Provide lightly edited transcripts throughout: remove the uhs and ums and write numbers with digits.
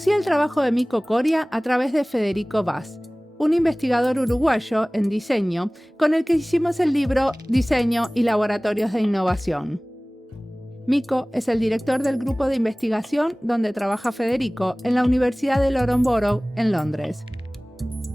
Conocí el trabajo de Mico Coria a través de Federico Vaz, un investigador uruguayo en diseño con el que hicimos el libro Diseño y Laboratorios de Innovación. Mico es el director del grupo de investigación donde trabaja Federico en la Universidad de Loughborough Borough en Londres.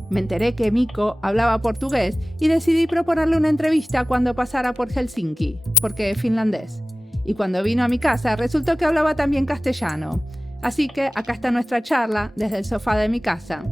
Me enteré que Mico hablaba portugués y decidí proponerle una entrevista cuando pasara por Helsinki, porque es finlandés. Y cuando vino a mi casa resultó que hablaba también castellano. Así que acá está nuestra charla desde el sofá de mi casa.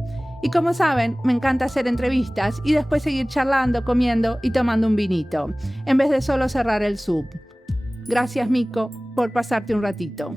Y como saben, me encanta hacer entrevistas y después seguir charlando, comiendo y tomando un vinito, en vez de solo cerrar el Zoom. Gracias, Mico, por pasarte un ratito.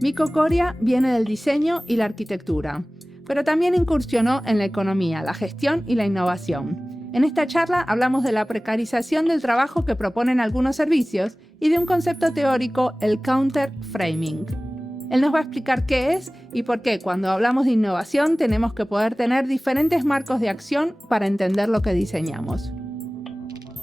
Mico Coria viene del diseño y la arquitectura, pero también incursionó en la economía, la gestión y la innovación. En esta charla hablamos de la precarización del trabajo que proponen algunos servicios y de un concepto teórico, el counterframing. Él nos va a explicar qué es y por qué cuando hablamos de innovación tenemos que poder tener diferentes marcos de acción para entender lo que diseñamos.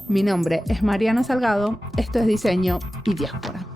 Mi nombre es Mariana Salgado, esto es Diseño y Diáspora.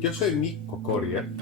Yo soy Mico Coria,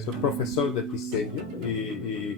soy profesor de diseño y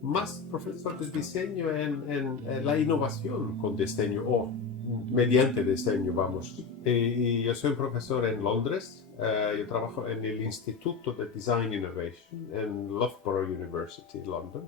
más profesor de diseño en la innovación con diseño o mediante diseño, vamos. Y yo soy profesor en Londres, yo trabajo en el Instituto de Design Innovation en Loughborough University, London.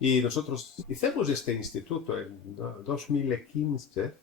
Y nosotros hicimos este instituto en 2015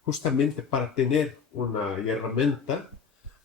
justamente para tener una herramienta,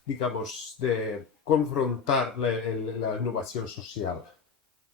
digamos, de confrontar la innovación social.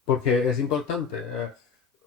Porque es importante,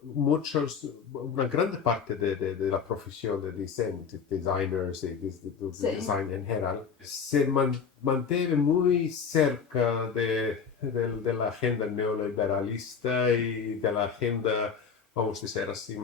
una gran parte de la profesión de diseño, de designers y de design en general, se mantiene muy cerca de la agenda neoliberalista y de la agenda, vamos a decir así,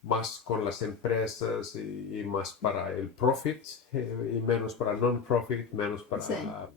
más con las empresas y más para el profit y menos para non-profit, menos para,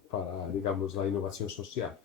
digamos, la innovación social.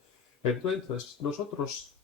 Entonces, nosotros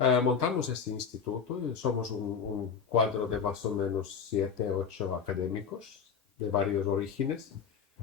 montamos este instituto, somos un cuadro de más o menos 7, 8 académicos de varios orígenes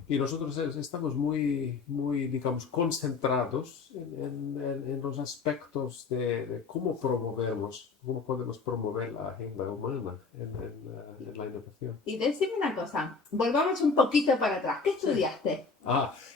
y nosotros estamos muy, digamos, concentrados en los aspectos de cómo podemos promover la agenda humana en la innovación. Y decime una cosa, volvamos un poquito para atrás. ¿Qué estudiaste?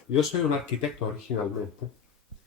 Yo soy un arquitecto originalmente.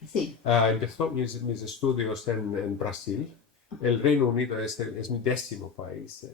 Sí. Empezó mis estudios en Brasil. El Reino Unido es mi 10º país.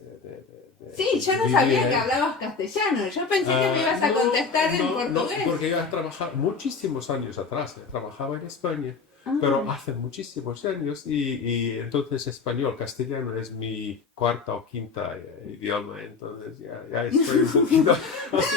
Sí, yo no sabía que hablabas castellano. Yo pensé que me ibas a contestar en portugués. No, porque yo he trabajado muchísimos años atrás. Trabajaba en España, pero hace muchísimos años. Y entonces español, castellano es mi 4º o 5º idioma. Entonces ya estoy un poquito así.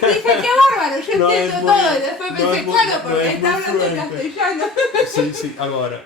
Dije, qué bárbaro, yo entiendo todo. Y después pensé, claro, porque está hablando en castellano. Sí. Ahora,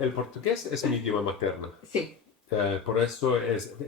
el portugués es mi idioma materno. Sí. Por eso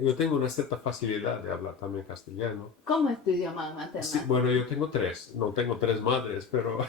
yo tengo una cierta facilidad de hablar también castellano. ¿Cómo es tu idioma materno? Sí, bueno, yo tengo 3. No tengo 3 madres, pero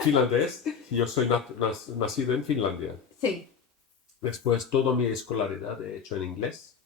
finlandés. Yo soy nacido en Finlandia. Sí. Después, toda mi escolaridad he hecho en inglés.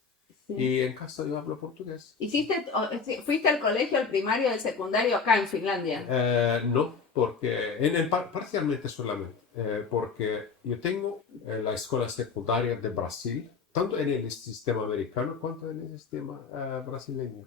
Sí. Y en casa yo hablo portugués. ¿Fuiste al colegio, al primario, al secundario acá en Finlandia? No, porque parcialmente solamente. Porque yo tengo la escuela secundaria de Brasil, tanto en el sistema americano cuanto en el sistema brasileño.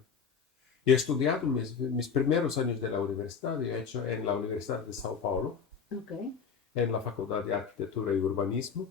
Y he estudiado mis primeros años de la universidad, he hecho en la Universidad de Sao Paulo, en la Facultad de Arquitectura y Urbanismo.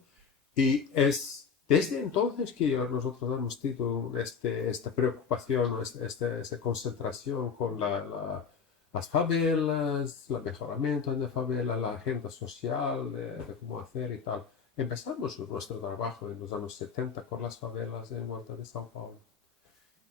Y es desde entonces que nosotros hemos tenido esta preocupación, esta concentración con las favelas, el mejoramiento de favelas, la agenda social, de cómo hacer y tal. Empezamos nuestro trabajo en los años 70 con las favelas en Volta de Sao Paulo.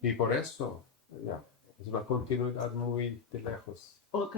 Y por eso, es una continuidad muy de lejos. Ok,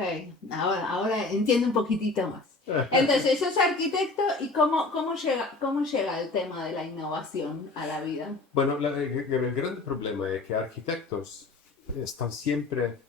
ahora entiendo un poquitito más. Entonces, sos arquitecto y cómo llega el tema de la innovación a la vida. Bueno, el gran problema es que arquitectos están siempre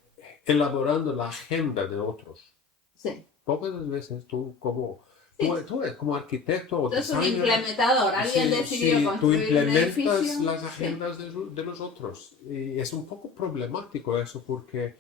elaborando la agenda de otros. Sí. Pocas veces Sí. tú como arquitecto o Sos un designer, implementador, alguien decidió sí, tú construir un implementas edificio. las agendas de los otros. Y es un poco problemático eso porque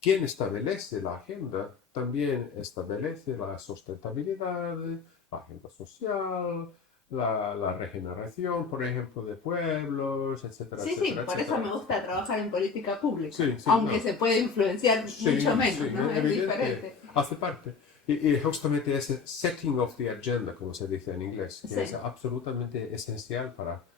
quien establece la agenda también establece la sustentabilidad, la agenda social, la regeneración, por ejemplo, de pueblos, etcétera, Sí, etcétera, por eso me etcétera. gusta trabajar en política pública, Sí, sí, aunque no. se puede influenciar mucho Sí, menos, sí, ¿no? Es evidente, diferente. hace parte. Y justamente ese setting of the agenda, como se dice en inglés, que es Sí. absolutamente esencial para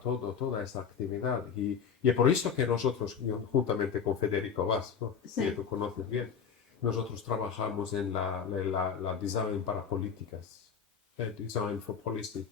toda esa actividad. Y es por eso que nosotros, juntamente con Federico Vaz, ¿no? Que Sí. tú conoces bien, nosotros trabajamos en la design para políticas, el design for policy,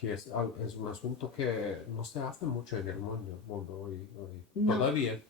que es un asunto que no se hace mucho en el mundo hoy. No. Todavía.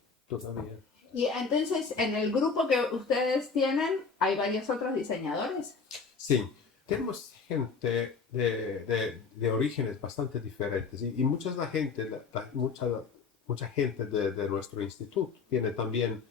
Y entonces, en el grupo que ustedes tienen, hay varios otros diseñadores. Sí, tenemos gente de orígenes bastante diferentes y mucha la gente, mucha gente de nuestro instituto tiene también,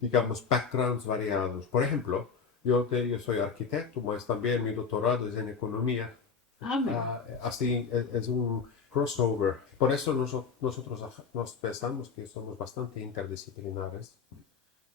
digamos, backgrounds variados. Por ejemplo, yo soy arquitecto, mas también mi doctorado es en economía. Ah, mira. Así es un crossover. Por eso nosotros nos pensamos que somos bastante interdisciplinares.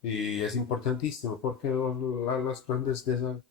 Y es importantísimo porque los grandes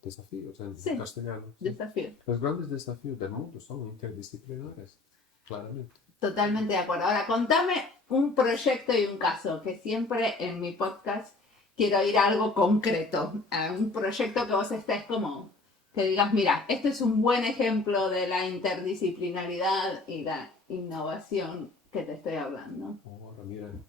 desafíos en Sí, castellano, ¿sí? desafío. Los grandes desafíos del mundo son interdisciplinares, claramente. Totalmente de acuerdo. Ahora, contame un proyecto y un caso, que siempre en mi podcast quiero ir a algo concreto, a un proyecto que vos estés como, que digas, mira, este es un buen ejemplo de la interdisciplinaridad y la innovación que te estoy hablando. Ahora, miren,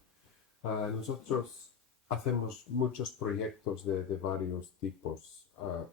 nosotros hacemos muchos proyectos de varios tipos,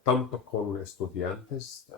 tanto con estudiantes,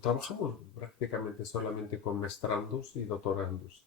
trabajamos prácticamente solamente con mestrandos y doctorandos.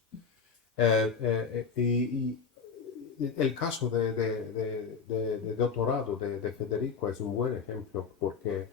Y el caso de doctorado de Federico es un buen ejemplo porque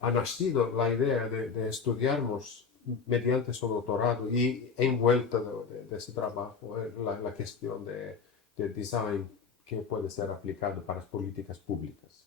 ha nacido la idea de estudiarnos mediante su doctorado y envuelta de ese trabajo la cuestión de design que puede ser aplicado para las políticas públicas.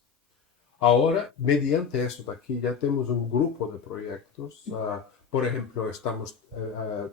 Ahora, mediante eso de aquí, ya tenemos un grupo de proyectos. Por ejemplo, estamos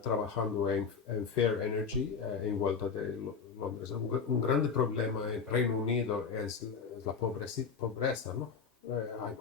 trabajando en Fair Energy, en Vuelta de Londres. Un grande problema en Reino Unido es la pobreza, ¿no?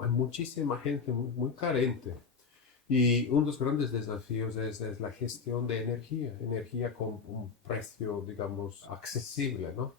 Hay muchísima gente muy carente. Y uno de los grandes desafíos es la gestión de energía con un precio, digamos, accesible, ¿no?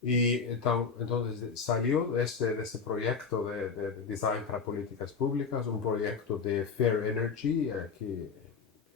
Y entonces salió de ese proyecto de Design para Políticas Públicas, un proyecto de Fair Energy,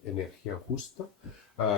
energía justa.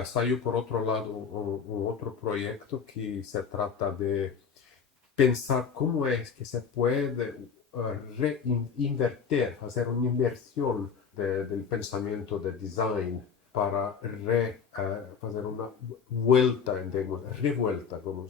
Salió por otro lado un otro proyecto que se trata de pensar cómo es que se puede reinvertir, hacer una inversión del pensamiento de design para hacer una vuelta, revuelta, como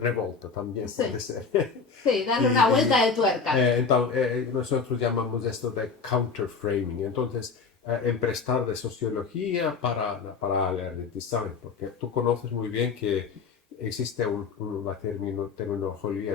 revolta también Sí. puede ser. Sí, darle una vuelta de tuerca. Entonces, nosotros llamamos esto de counterframing. Entonces, emprestar de sociología para leer de design, porque tú conoces muy bien que existe una terminología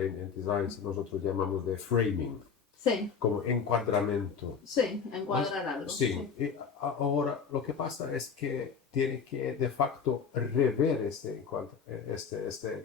en design que nosotros llamamos de framing, Sí, como encuadramiento. sí, encuadrar algo. Sí, y ahora lo que pasa es que tiene que de facto rever este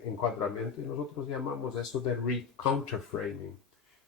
encuadramiento y nosotros llamamos eso de counterframing,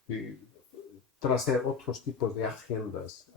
y traer otros tipos de agendas.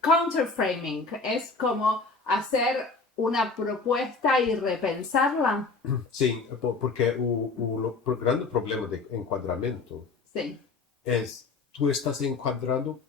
Counterframing es como hacer una propuesta y repensarla. Sí, porque el grande problema de encuadramiento Sí, es tú estás encuadrando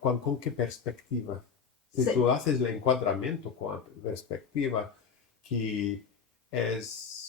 con qué perspectiva. Si sí, tú haces el encuadramiento con perspectiva que es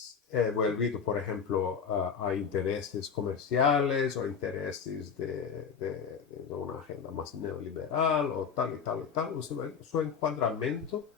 volvido, por ejemplo, a intereses comerciales o intereses de una agenda más neoliberal o tal y tal y tal, su encuadramiento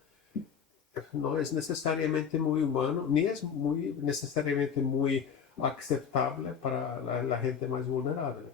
no es necesariamente muy humano, ni es muy necesariamente muy aceptable para la gente más vulnerable.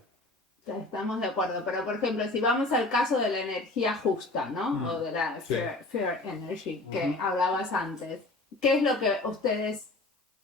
Estamos de acuerdo, pero por ejemplo, si vamos al caso de la energía justa, ¿no? O de la fair energy que hablabas antes, ¿qué es lo que ustedes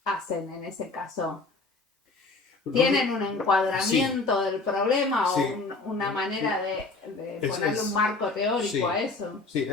hacen en ese caso? ¿Tienen un encuadramiento del problema o una manera de ponerle un marco teórico a eso? Sí,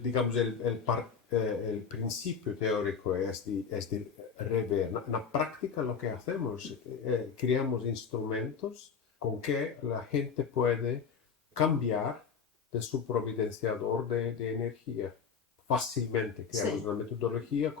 digamos, el principio teórico es de rever. En la práctica lo que hacemos, creamos instrumentos con que la gente puede cambiar de su providenciador de energía fácilmente. Creamos una metodología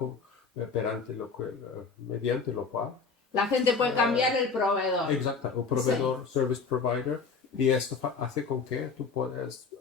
mediante lo cual la gente puede cambiar el proveedor. Exacto, un proveedor, service provider, y esto hace con que tú puedas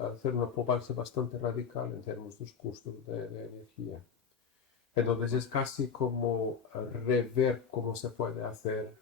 hacer una base bastante radical en términos de los costos de energía. Entonces es casi como rever cómo se puede hacer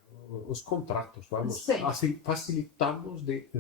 los contratos, vamos. Así facilitamos de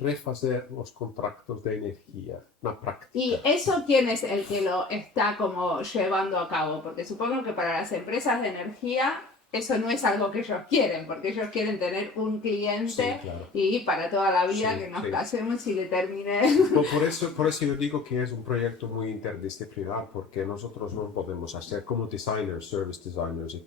rehacer los contratos de energía en la práctica. ¿Y eso quién es el que lo está como llevando a cabo? Porque supongo que para las empresas de energía eso no es algo que ellos quieren, porque ellos quieren tener un cliente y para toda la vida que nos casemos y le termine. Por eso yo digo que es un proyecto muy interdisciplinar, porque nosotros no podemos hacer como designers, service designers y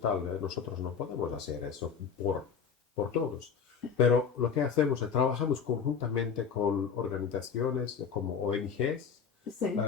tal, nosotros no podemos hacer eso por todos. Pero lo que hacemos es trabajamos conjuntamente con organizaciones como ONGs,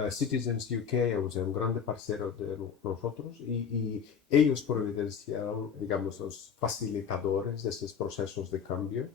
Citizens UK es un grande parcero de nosotros y ellos providenciaron, digamos, los facilitadores de esos procesos de cambio.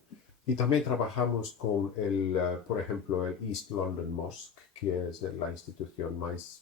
Y también trabajamos con por ejemplo, el East London Mosque, que es la institución más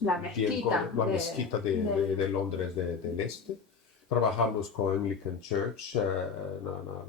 la mezquita de Londres del Este. Trabajamos con Anglican Church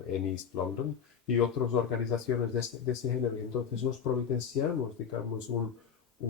en East London y otras organizaciones de ese género. Entonces nos providenciamos, digamos,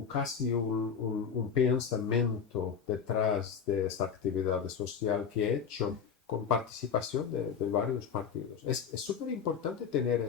casi un pensamiento detrás de esa actividad social que he hecho con participación de varios partidos. Es súper importante tener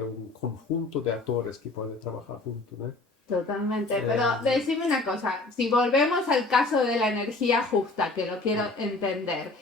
un conjunto de actores que pueden trabajar juntos, ¿no? Totalmente, pero decime una cosa, si volvemos al caso de la energía justa, que lo quiero entender,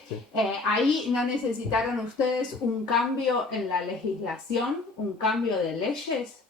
¿ahí no necesitaron ustedes un cambio en la legislación, un cambio de leyes?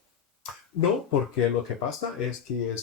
No, porque lo que pasa es que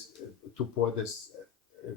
tú puedes,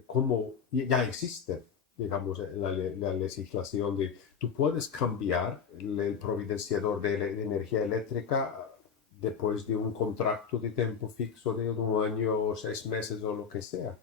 como ya existe, digamos, la legislación tú puedes cambiar el providenciador de energía eléctrica después de un contrato de tiempo fijo de 1 año o 6 meses o lo que sea.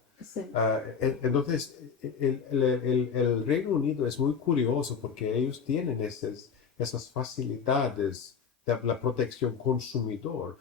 Entonces, el Reino Unido es muy curioso porque ellos tienen esas facilidades de la protección consumidor,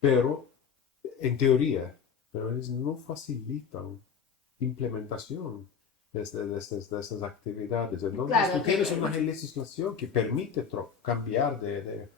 pero en teoría, pero ellos no facilitan implementación de esas actividades. Entonces, tú tienes una legislación que permite cambiar de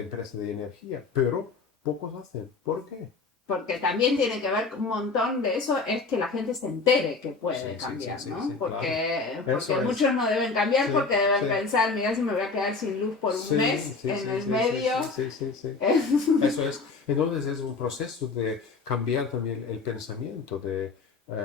empresa de energía, pero pocos hacen. ¿Por qué? Porque también tiene que ver un montón de eso, es que la gente se entere que puede cambiar, ¿no? Porque muchos no deben cambiar porque deben pensar, mira, si me voy a quedar sin luz por un mes en el medio. Eso es. Entonces es un proceso de cambiar también el pensamiento de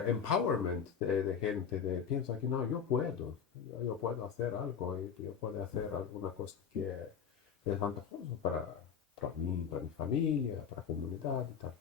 empowerment de gente, de piensa que no, yo puedo hacer algo, yo puedo hacer alguna cosa que es vantajosa para mí, para mi familia, para la comunidad y tal.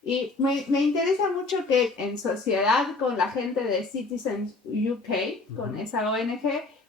Y me interesa mucho que en sociedad con la gente de Citizens UK, con esa ONG,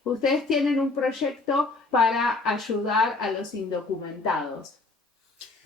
ustedes tienen un proyecto para ayudar a los indocumentados.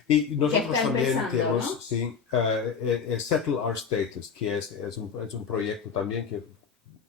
Y nosotros también tenemos, Settle Our Status, que es un proyecto también que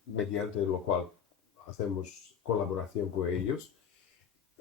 mediante lo cual hacemos colaboración con ellos.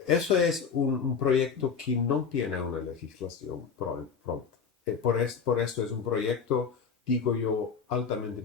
Eso es un proyecto que no tiene una legislación pronta. Por eso es un proyecto, digo yo, altamente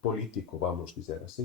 político, vamos a decir así.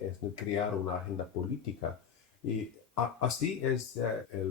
Es crear una agenda política. Y así es,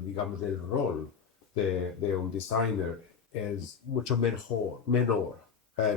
digamos, el rol de un designer es mucho menor.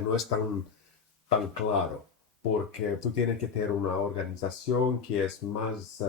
No es tan claro, porque tú tienes que tener una organización que es más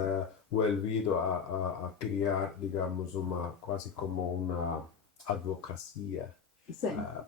volvido a crear, digamos, casi como una advocacia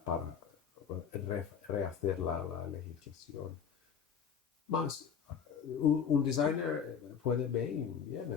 para rehacer la legislación. Más, un designer puede bien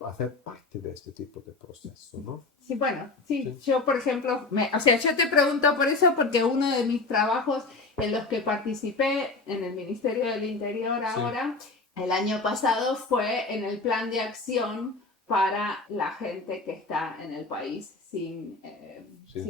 hacer parte de este tipo de proceso, ¿no? Sí, bueno, sí, yo por ejemplo, yo te pregunto por eso porque uno de mis trabajos en los que participé en el Ministerio del Interior ahora, el año pasado, fue en el plan de acción para la gente que está en el país sin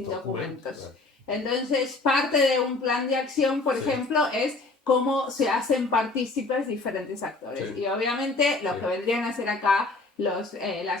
documentos. Entonces, parte de un plan de acción, por ejemplo, es cómo se hacen partícipes diferentes actores. Y obviamente lo que vendrían a hacer acá las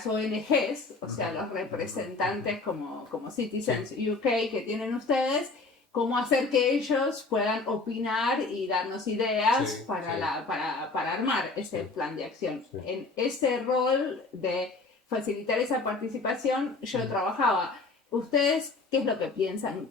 ONGs, o sea, los representantes como Citizens UK que tienen ustedes, cómo hacer que ellos puedan opinar y darnos ideas para armar ese plan de acción. En ese rol de facilitar esa participación, yo trabajaba. ¿Ustedes qué es lo que piensan?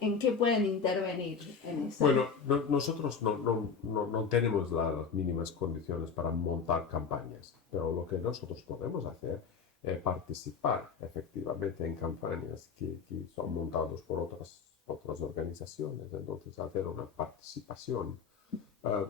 ¿En qué pueden intervenir en eso? Bueno, nosotros no tenemos las mínimas condiciones para montar campañas, pero lo que nosotros podemos hacer es participar efectivamente en campañas que son montadas por otras organizaciones, entonces hacer una participación.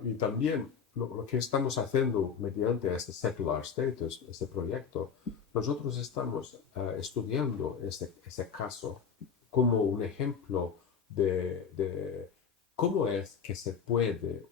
Y también lo que estamos haciendo mediante este Secular Status, este proyecto, nosotros estamos estudiando ese caso como un ejemplo de cómo es que se puede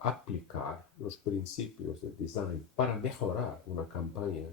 aplicar los principios del design para mejorar una campaña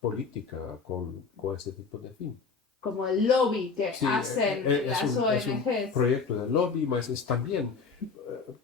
política con ese tipo de fin. Como el lobby que hacen las ONGs. Es un proyecto de lobby, pero es también,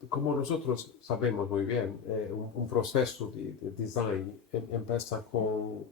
como nosotros sabemos muy bien, un proceso de design empieza con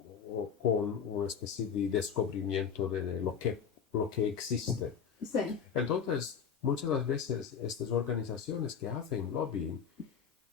una especie de descubrimiento de lo que existe. Sí. Entonces, muchas veces estas organizaciones que hacen lobbying,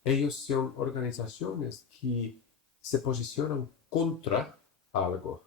ellos son organizaciones que se posicionan contra algo.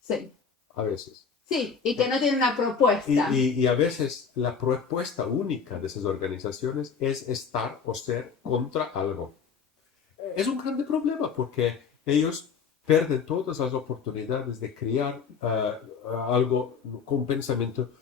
Sí. A veces. Sí, y que no tienen una propuesta. Y a veces la propuesta única de esas organizaciones es estar o ser contra algo. Es un grande problema porque ellos pierden todas las oportunidades de crear algo con pensamiento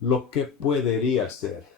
lo que podría ser.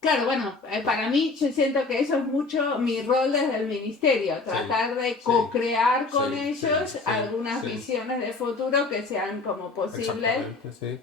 Claro, bueno, para mí yo siento que eso es mucho mi rol desde el ministerio, tratar de co-crear con ellos algunas visiones de futuro que sean como posibles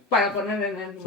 para poner en el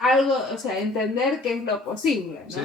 algo, o sea, entender qué es lo posible, ¿no?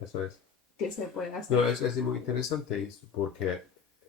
Eso es. Que se puede hacer. No, es muy interesante eso, porque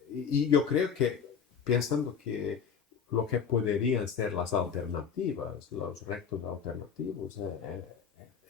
y yo creo que pensando que lo que podrían ser las alternativas, los retos alternativos,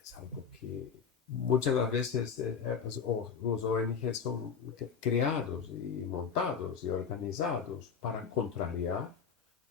es algo que muchas veces los ONG son creados y montados y organizados para contrariar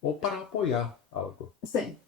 o para apoyar algo. Sí.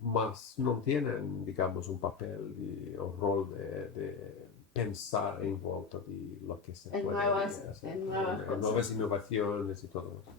Mas no tienen, digamos, un papel o rol de pensar en volta de lo que se puede hacer, en nuevas innovaciones y todo eso.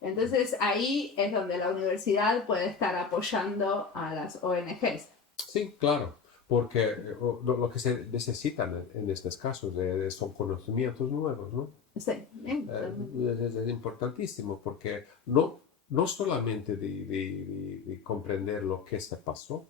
Entonces ahí es donde la universidad puede estar apoyando a las ONGs. Sí, claro, porque lo que se necesitan en estos casos son conocimientos nuevos, ¿no? Sí. Es importantísimo porque no solamente de comprender lo que se pasó,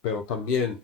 pero también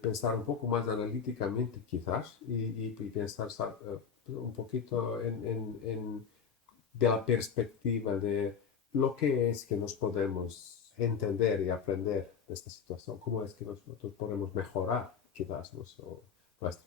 pensar un poco más analíticamente quizás y pensar un poquito de la perspectiva de lo que es que nos podemos entender y aprender de esta situación, cómo es que nosotros podemos mejorar quizás nuestro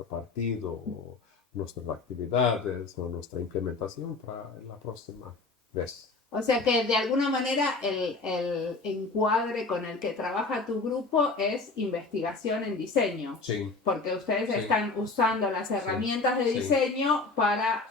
partido o nuestras actividades o nuestra implementación para la próxima vez. O sea que de alguna manera el encuadre con el que trabaja tu grupo es investigación en diseño. Sí. Porque ustedes están usando las herramientas de diseño para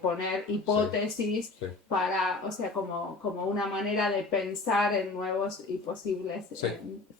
poner hipótesis, para, o sea, como una manera de pensar en nuevos y posibles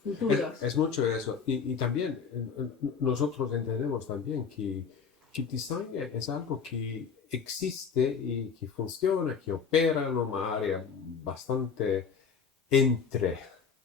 futuros. Es mucho eso. Y también nosotros entendemos también que design es algo que existe y que funciona, que opera en una área bastante entre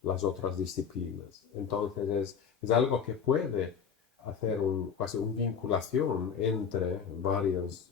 las otras disciplinas. Entonces es algo que puede hacer casi una vinculación entre varias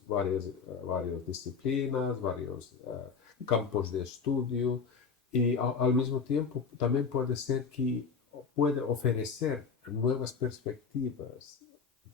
disciplinas, varios campos de estudio y al mismo tiempo también puede ser que puede ofrecer nuevas perspectivas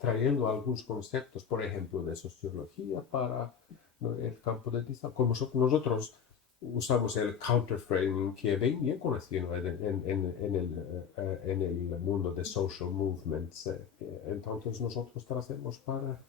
trayendo algunos conceptos, por ejemplo, de sociología para, ¿no?, el campo del design. Como nosotros usamos el counterframing, que es bien conocido en el mundo de social movements. Entonces nosotros tracemos para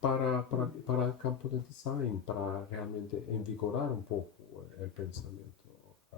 el campo del design, para realmente invigorar un poco el pensamiento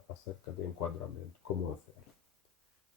acerca de encuadramiento, cómo hacer.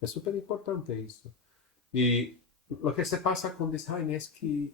Es súper importante eso. Y lo que se pasa con design es que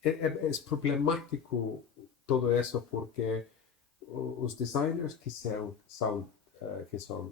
es problemático todo eso, porque los designers que son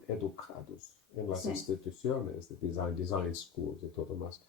educados en las instituciones de design schools y todo más,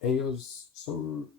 ellos son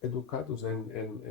educados en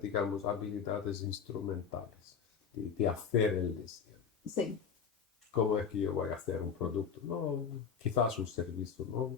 digamos, habilidades instrumentales de hacer el diseño. Sí. ¿Cómo es que yo voy a hacer un producto? No, quizás un servicio, ¿no?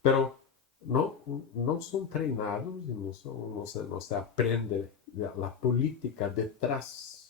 Pero no son treinados y no se aprende la política detrás.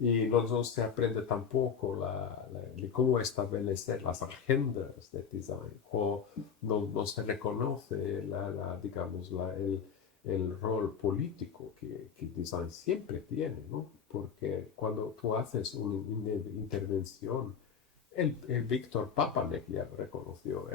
Y no se aprende tampoco cómo establecer las agendas de design, o no se reconoce digamos, el rol político que design siempre tiene, ¿no? Porque cuando tú haces una intervención, el Víctor Papanek ya reconoció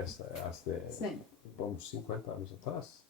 hace 50 años atrás,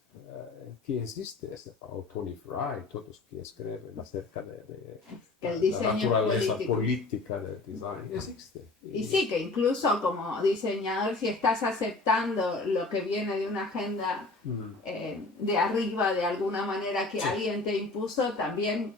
que existe ese, o Tony Fry, todos que escriben acerca de el diseño la naturaleza política del design, existe. Y sí, que incluso como diseñador, si estás aceptando lo que viene de una agenda de arriba, de alguna manera que alguien te impuso, también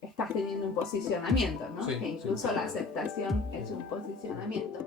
estás teniendo un posicionamiento, ¿no? Que incluso la aceptación es un posicionamiento.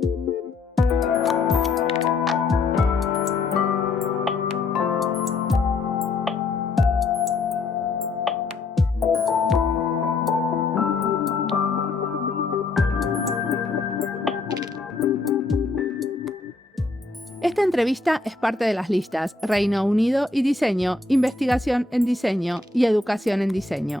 Esta entrevista es parte de las listas Reino Unido y Diseño, Investigación en Diseño y Educación en Diseño.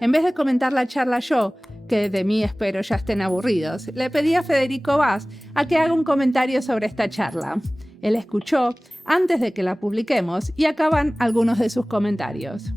En vez de comentar la charla yo, que de mí espero ya estén aburridos, le pedí a Federico Vaz a que haga un comentario sobre esta charla. Él escuchó antes de que la publiquemos y acaban algunos de sus comentarios.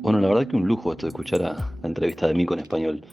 Bueno, la verdad que un lujo esto de escuchar la entrevista de Mico en español.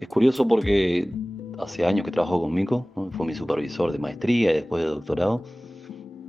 Es curioso porque hace años que trabajo con Mico, ¿no? Fue mi supervisor de maestría y después de doctorado,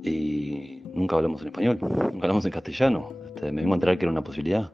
y nunca hablamos en español, nunca hablamos en castellano. Me vengo a enterar que era una posibilidad.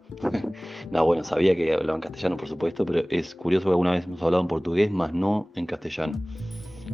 No, bueno, sabía que hablaba en castellano, por supuesto, pero es curioso que alguna vez hemos hablado en portugués, más no en castellano.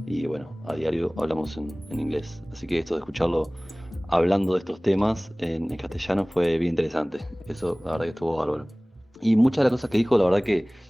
Y bueno, a diario hablamos en inglés. Así que esto de escucharlo hablando de estos temas en castellano fue bien interesante. Eso, la verdad que estuvo bárbaro. Y muchas de las cosas que dijo, la verdad que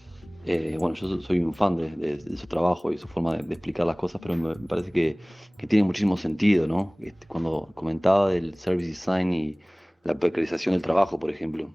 bueno, yo soy un fan de su trabajo y su forma de explicar las cosas, pero me parece que tiene muchísimo sentido, ¿no? Cuando comentaba del service design y la precarización del trabajo, por ejemplo,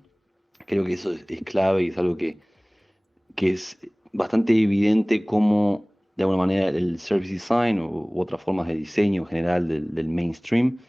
creo que eso es clave y es algo que es bastante evidente cómo, de alguna manera, el service design u otras formas de diseño general del mainstream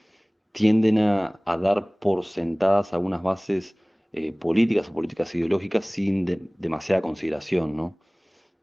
tienden a dar por sentadas algunas bases políticas o políticas ideológicas sin demasiada consideración, ¿no?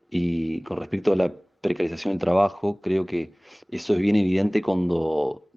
Y con respecto a la precarización del trabajo, creo que eso es bien evidente cuando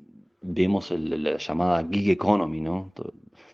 vemos la llamada gig economy, ¿no?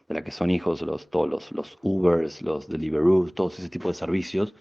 De la que son hijos todos los Ubers, los Deliveroo, todos ese tipo de servicios,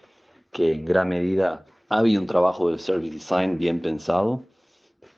que en gran medida ha habido un trabajo del service design bien pensado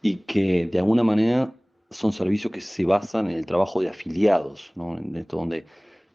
y que de alguna manera son servicios que se basan en el trabajo de afiliados, ¿no? En esto donde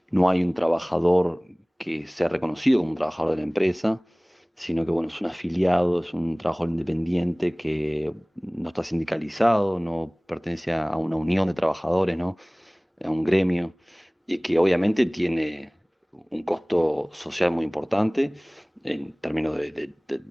no hay un trabajador que sea reconocido como un trabajador de la empresa, sino que bueno, es un afiliado, es un trabajador independiente que no está sindicalizado, no pertenece a una unión de trabajadores, ¿no? A un gremio, y que obviamente tiene un costo social muy importante en términos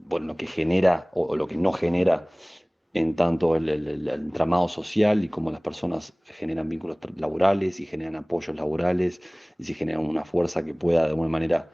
bueno, lo que genera o lo que no genera en tanto el entramado social y cómo las personas generan vínculos laborales y generan apoyos laborales y si generan una fuerza que pueda de alguna manera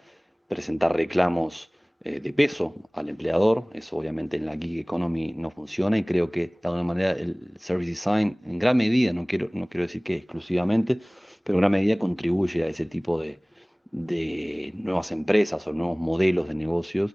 presentar reclamos de peso al empleador. Eso obviamente en la gig economy no funciona y creo que de alguna manera el service design en gran medida, no quiero decir que exclusivamente, pero en gran medida contribuye a ese tipo de nuevas empresas o nuevos modelos de negocios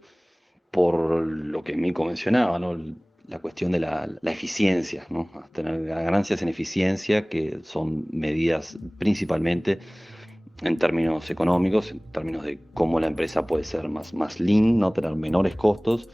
por lo que Mico mencionaba, ¿no? La cuestión de la eficiencia, ¿no? Tener ganancias en eficiencia que son medidas principalmente en términos económicos, en términos de cómo la empresa puede ser más lean, ¿no? Tener menores costos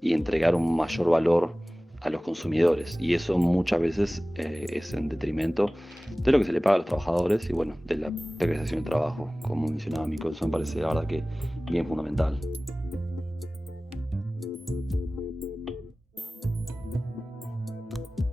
y entregar un mayor valor a los consumidores. Y eso muchas veces es en detrimento de lo que se le paga a los trabajadores y bueno, de la precarización del trabajo, como mencionaba Mico. Eso me parece la verdad que bien fundamental.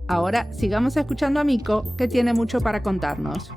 Ahora sigamos escuchando a Mico, que tiene mucho para contarnos.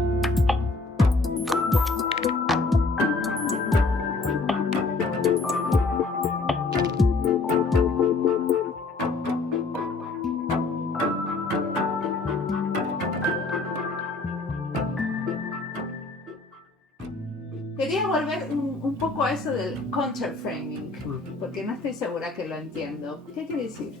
Quería volver un poco a eso del counterframing, porque no estoy segura que lo entiendo. ¿Qué quiere decir?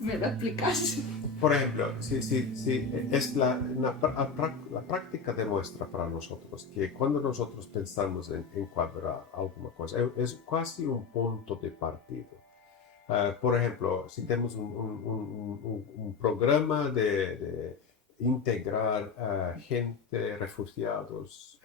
¿Me lo explicas? Por ejemplo, es la práctica demuestra para nosotros que cuando nosotros pensamos en encuadrar alguna cosa, es casi un punto de partida. Por ejemplo, si tenemos un programa de integrar gente, refugiados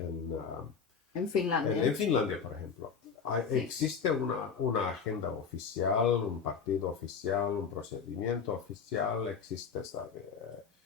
En Finlandia. en Finlandia, por ejemplo, Sí. existe una agenda oficial, un partido oficial, un procedimiento oficial, existe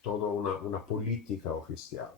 toda una política oficial,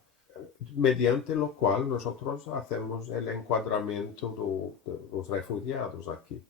mediante lo cual nosotros hacemos el encuadramiento de los refugiados aquí.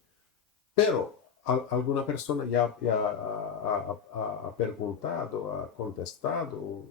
Pero alguna persona ya ha preguntado, ha contestado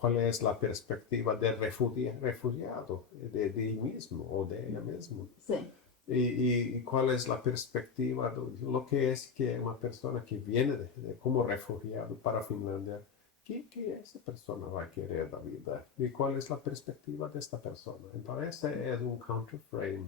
cuál es la perspectiva del refugiado, de él mismo o de ella misma. Sí. Y cuál es la perspectiva de lo que es que una persona que viene como refugiado para Finlandia, ¿qué esa persona va a querer de la vida? ¿Y cuál es la perspectiva de esta persona? Entonces es un counterframe,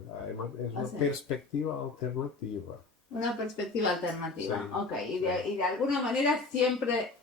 es una perspectiva alternativa. Una perspectiva alternativa, Sí, ok. Y de alguna manera siempre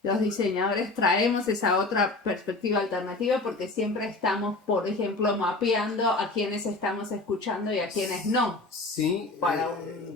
los diseñadores traemos esa otra perspectiva alternativa porque siempre estamos, por ejemplo, mapeando a quienes estamos escuchando y a quienes no. Sí,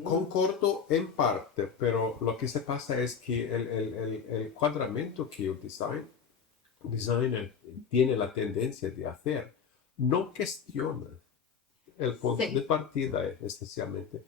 concordo en parte, pero lo que se pasa es que el cuadramento que el designer tiene la tendencia de hacer no cuestiona el punto de partida esencialmente.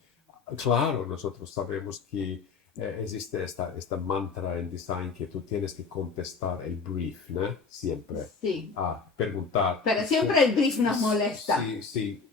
Claro, nosotros sabemos que existe esta mantra en design que tú tienes que contestar el brief, ¿no? Siempre. Sí. A preguntar. Pero siempre el brief nos molesta. Sí, sí.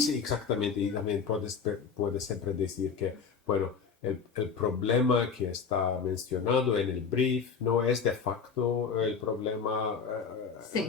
Sí, exactamente. Y también puedes siempre decir que, bueno, el problema que está mencionado en el brief no es de facto el problema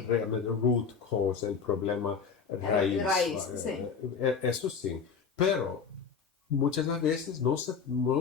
realmente root cause, el problema raíz. Eso sí. Pero muchas veces no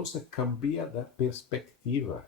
se cambia de perspectiva.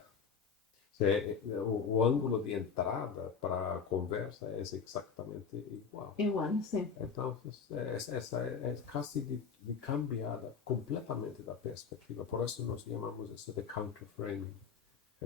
O ángulo de entrada para conversa es exactamente igual. Igual, sí. Entonces, es casi de cambiada completamente la perspectiva. Por eso nos llamamos eso de counterframing.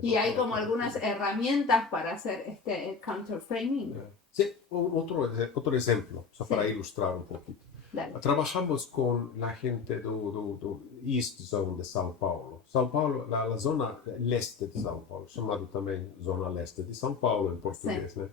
Y hay como algunas herramientas para hacer este counterframing. Sí, otro ejemplo, para ilustrar un poquito. Dale. Trabajamos con la gente do East Zone de São Paulo. São Paulo, la zona leste de São Paulo, chamada também zona leste de São Paulo en portugués, ¿no?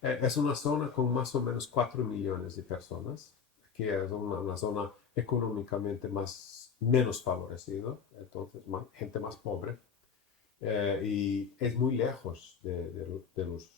Es una zona con más o menos 4 millones de personas, que es una zona económicamente menos favorecida, entonces gente más pobre, y es muy lejos de los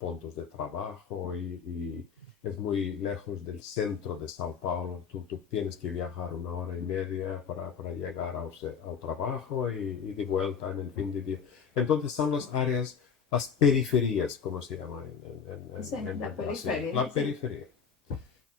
puntos de trabajo y es muy lejos del centro de Sao Paulo. Tú tienes que viajar 1 hora y media para llegar al trabajo y de vuelta en el fin de día. Entonces son las áreas, las periferias, como se llama en la periferia. La periferia.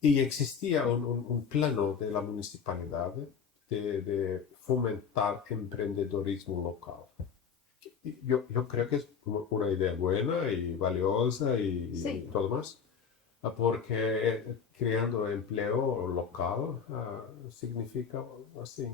Y existía un plano de la municipalidad de fomentar emprendedorismo local. Yo creo que es una idea buena y valiosa y todo más. Porque creando empleo local significa así,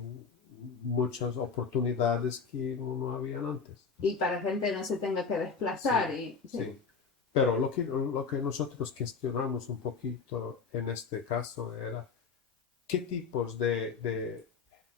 muchas oportunidades que no habían antes. Y para gente no se tenga que desplazar. Sí. Pero lo que nosotros cuestionamos un poquito en este caso era qué tipos de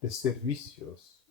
servicios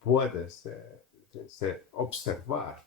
puedes observar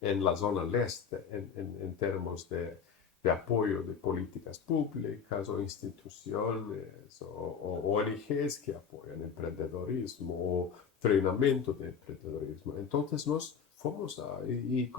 en la zona leste en términos de apoyo de políticas públicas o instituciones o ONGs que apoyan emprendedorismo o entrenamiento de emprendedorismo. Entonces nos fuimos y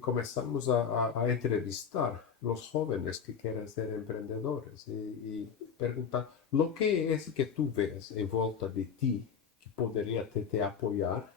comenzamos a entrevistar los jóvenes que quieren ser emprendedores y preguntar lo que es que tú ves en volta de ti que podría te apoyar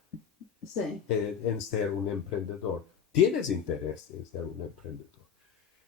en ser un emprendedor. ¿Tienes interés en ser un emprendedor?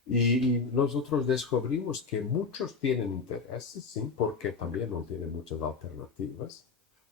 Y nosotros descubrimos que muchos tienen interés, sí, porque también no tienen muchas alternativas.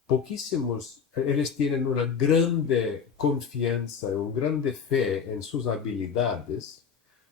Poquísimos, ellos tienen una grande confianza, una grande fe en sus habilidades,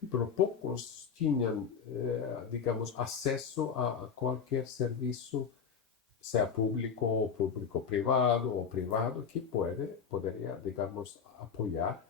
pero pocos tienen, digamos, acceso a cualquier servicio, sea público o público-privado, que podría, digamos, apoyar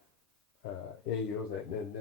ellos en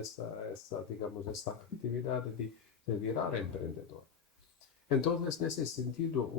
digamos, esta actividad de virar emprendedor. Entonces, en ese sentido,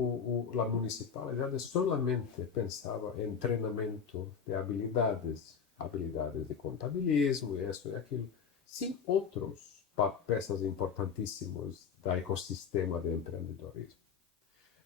la municipalidad solamente pensaba en entrenamiento de habilidades de contabilismo y eso y aquello, sin otros piezas importantísimos del ecosistema de emprendedorismo.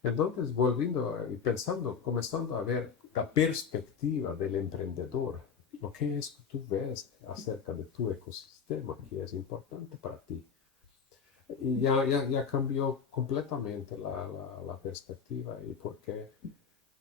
Entonces, volviendo y pensando, comenzando a ver la perspectiva del emprendedor, lo que es que tú ves acerca de tu ecosistema, que es importante para ti. Y ya cambió completamente la perspectiva y porque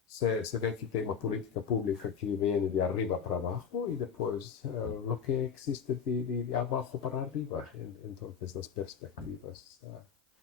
se ve que hay una política pública que viene de arriba para abajo y después lo que existe de abajo para arriba. Entonces las perspectivas...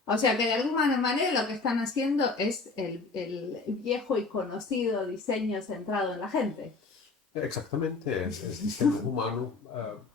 O sea que de alguna manera lo que están haciendo es el viejo y conocido diseño centrado en la gente. Exactamente, el sistema humano,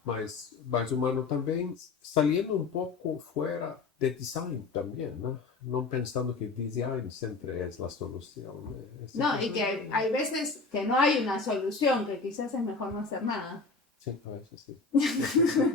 más humano también, saliendo un poco fuera de design también, ¿no? No pensando que design siempre es la solución. No, y que hay veces que no hay una solución, que quizás es mejor no hacer nada. Sí, a veces sí.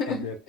También.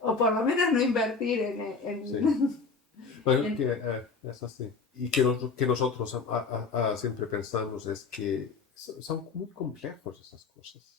O por lo menos no invertir en... Sí. Bueno, es así. Y que nosotros siempre pensamos es que son muy complejos esas cosas.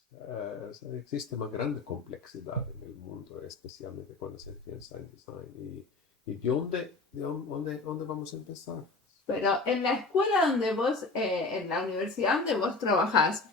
Existe una grande complejidad en el mundo, especialmente cuando se piensa en design. ¿Y de dónde vamos a empezar? Pero en la escuela donde vos, en la universidad donde vos trabajás,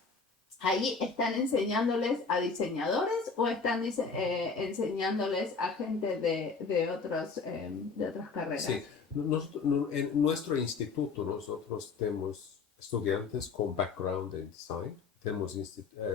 ¿ahí están enseñándoles a diseñadores o están enseñándoles a gente de otras carreras? Sí, en nuestro instituto nosotros tenemos estudiantes con background en design, tenemos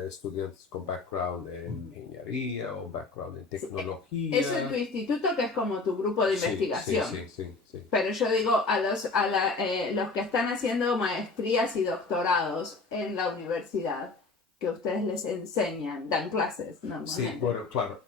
estudiantes con background en ingeniería o background en tecnología. Eso es tu instituto, que es como tu grupo de investigación. Sí. Pero yo digo a los que están haciendo maestrías y doctorados en la universidad, que ustedes les enseñan, dan clases normalmente. Sí, bueno, claro.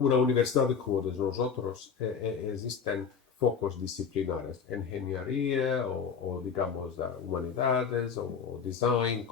Una universidad como de nosotros existen focos disciplinares, ingeniería o digamos humanidades o design,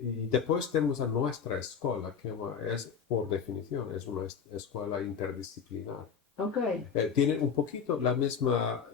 y después tenemos a nuestra escuela, que es por definición, es una escuela interdisciplinar. Okay. Tiene un poquito la misma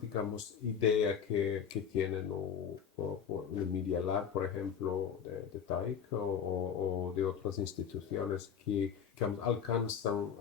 digamos, idea que tienen el Media Lab, por ejemplo, de TAIC o de otras instituciones que alcanzan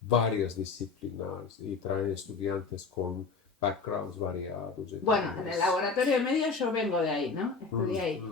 varias disciplinas y traen estudiantes con backgrounds variados. Bueno, en el laboratorio de medios yo vengo de ahí, ¿no? Estudié ahí.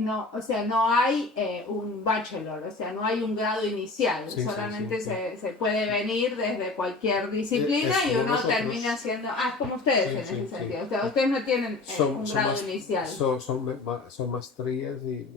No, o sea, no hay un bachelor, o sea, no hay un grado inicial, solamente se puede venir desde cualquier disciplina y uno termina siendo... es como ustedes en ese sentido. O sea, ustedes no tienen un grado inicial. Son maestrías y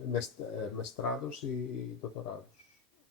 mestrados y doctorados.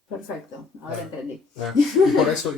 Perfecto, ahora entendí. Y por eso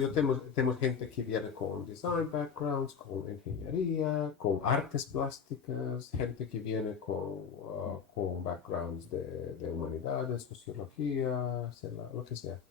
tenemos gente que viene con design backgrounds, con ingeniería, con artes plásticas, gente que viene con backgrounds de humanidades, sociología, lo que sea.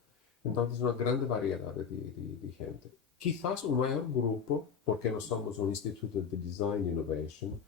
Entonces, una gran variedad de gente. Quizás un mayor grupo, porque no somos un instituto de design innovation,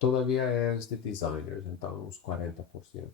todavía es de designers, entonces un 40%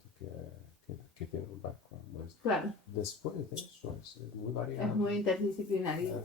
que tiene un background más. Claro. Después de eso es muy variado. Es muy interdisciplinario.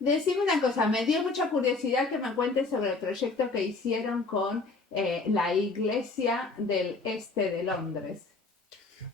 Decime una cosa, me dio mucha curiosidad que me cuentes sobre el proyecto que hicieron con la Iglesia del Este de Londres.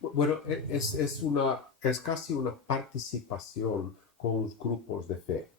Bueno, es casi una participación con los grupos de fe.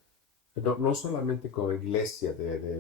No solamente con la iglesia,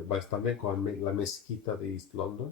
mas también con la mezquita de East London.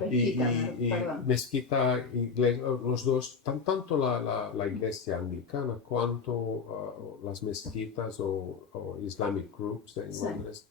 Mezquita, perdón. Mezquita, iglesia, los dos, tanto la iglesia anglicana cuanto las mezquitas o Islamic groups en Londres,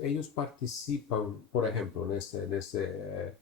ellos participan, por ejemplo, en ese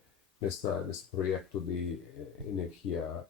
proyecto de energía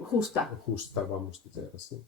justa, vamos a decir así.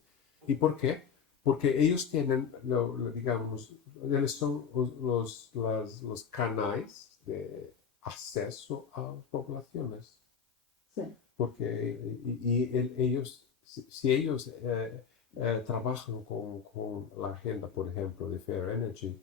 ¿Y por qué? Porque ellos tienen, digamos, son los canales de acceso a las poblaciones. Sí. Porque ellos, si ellos trabajan con la agenda, por ejemplo, de Fair Energy,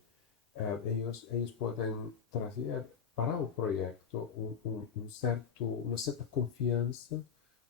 ellos pueden traer para el proyecto una cierta confianza,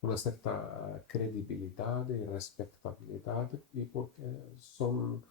una cierta credibilidad y respetabilidad, y porque son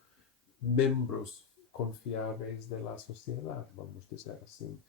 miembros confiables de la sociedad, vamos a decir así.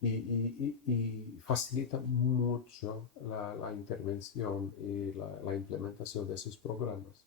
Y facilita mucho la intervención y la implementación de esos programas.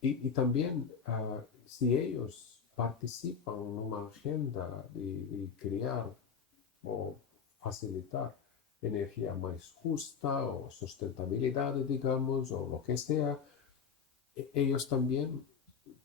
Y también, si ellos participan en una agenda de crear o facilitar energía más justa o sustentabilidad, digamos, o lo que sea, ellos también,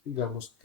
digamos,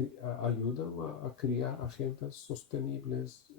ayudan a crear agendas sostenibles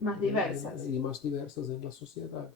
más diversas. Y más diversas en la sociedad,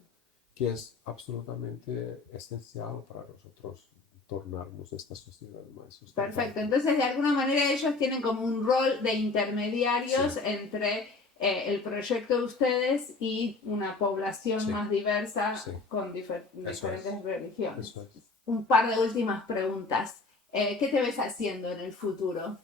que es absolutamente esencial para nosotros tornarnos esta sociedad más sustentable. Perfecto, entonces de alguna manera ellos tienen como un rol de intermediarios entre el proyecto de ustedes y una población más diversa con diferentes religiones. Eso es. Un par de últimas preguntas. ¿Qué te ves haciendo en el futuro?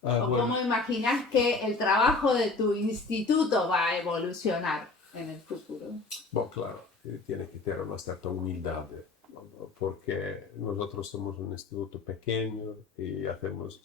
¿Cómo imaginas que el trabajo de tu instituto va a evolucionar en el futuro? Bueno, claro, tiene que tener una cierta humildad, porque nosotros somos un instituto pequeño y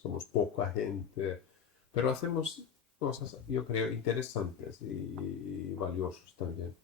somos poca gente, pero hacemos cosas, yo creo, interesantes y valiosas también.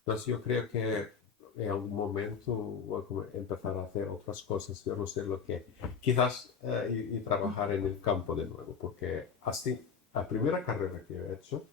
Entonces yo creo que en algún momento voy a empezar a hacer otras cosas, yo no sé lo que, quizás y trabajar en el campo de nuevo, porque así, la primera carrera que he hecho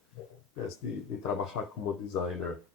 es de trabajar como designer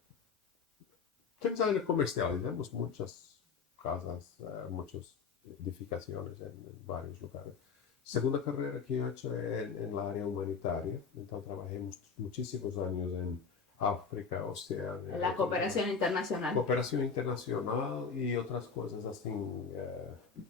comercial. Tenemos muchas casas, muchas edificaciones en varios lugares. Segunda carrera que he hecho en la área humanitaria, entonces trabajé muchísimos años en África, Oceanía. La cooperación internacional. Cooperación internacional y otras cosas así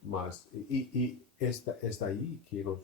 más. Y es ahí que yo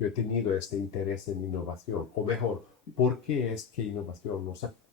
he tenido este interés en innovación. O mejor, ¿por qué es que innovación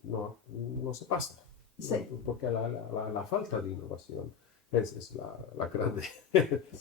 no se pasa? Sí. Porque la falta de innovación es la grande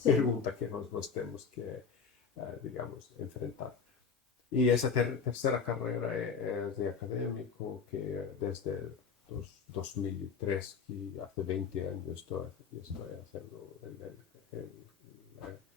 pregunta que nos tenemos que, digamos, enfrentar. Y esa tercera carrera es de académico que desde 2003, que hace 20 años estoy haciendo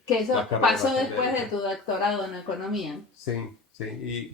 que eso pasó después de tu doctorado en economía. Sí.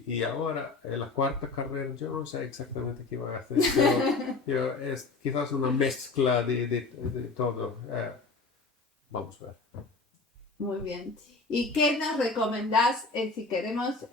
Y ahora en la cuarta carrera yo no sé exactamente qué voy a hacer. Es quizás una mezcla de todo. Vamos a ver. Muy bien. ¿Y qué nos recomendás si queremos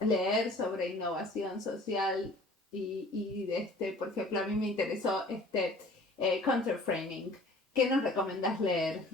leer sobre innovación social y por ejemplo, a mí me interesó counterframing? ¿Qué nos recomendás leer?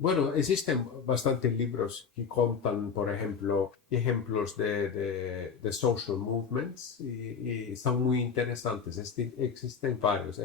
Bueno, existen bastantes libros que contan, por ejemplo, ejemplos de social movements y son muy interesantes. Existen varios.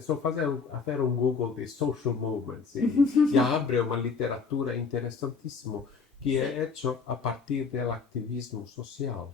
Solo hacer un Google de social movements y ya abre una literatura interesantísima que he hecho a partir del activismo social.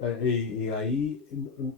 Y ahí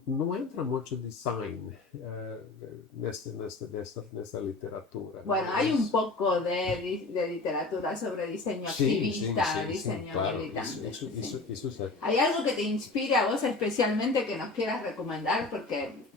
no entra mucho design en esta literatura. Bueno, hay un poco de literatura sobre diseño activista, diseño claro, militante. eso sí. ¿Hay algo que te inspire a vos especialmente que nos quieras recomendar? Porque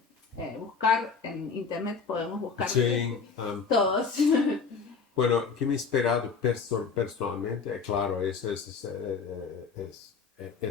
buscar en internet podemos buscar todos. Bueno, que me ha inspirado personalmente, claro, es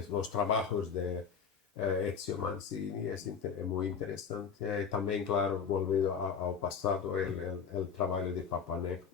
los trabajos de Ezio Manzini, es muy interesante. También, claro, volviendo al pasado, el trabajo de Papanek.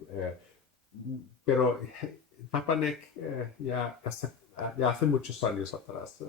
Pero Papanek ya hace muchos años atrás.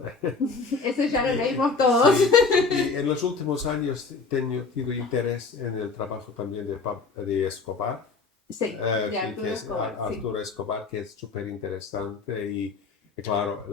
Eso ya lo leímos todos. Sí, y en los últimos años he tenido interés en el trabajo también de Escobar. Sí, de Arturo Escobar. Arturo Escobar, que es súper interesante. Y claro,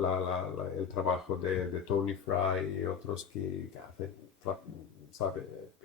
el trabajo de Tony Fry y otros que hacen,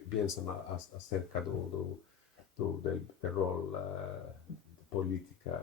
piensan acerca del rol política,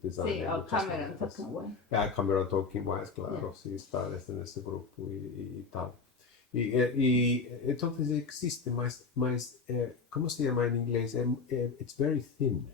design. Sí, o Cameron Tolkien. Cameron Tolkien, claro, sí, está en ese grupo y tal. Y entonces existe más ¿cómo se llama en inglés? It's very thin.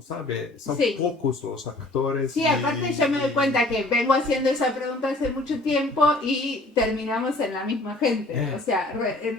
¿Sabe? Son pocos los actores. Sí, aparte yo me doy cuenta que vengo haciendo esa pregunta hace mucho tiempo y terminamos en la misma gente. O sea,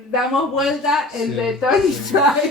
damos vuelta entre Tony Fry.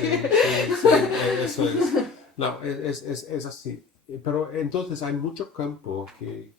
Eso es. No, es así. Pero entonces hay mucho campo que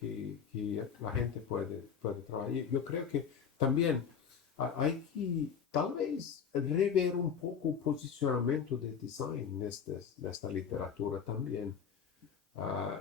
la gente puede trabajar. Yo creo que también hay que tal vez rever un poco el posicionamiento de design en esta literatura también.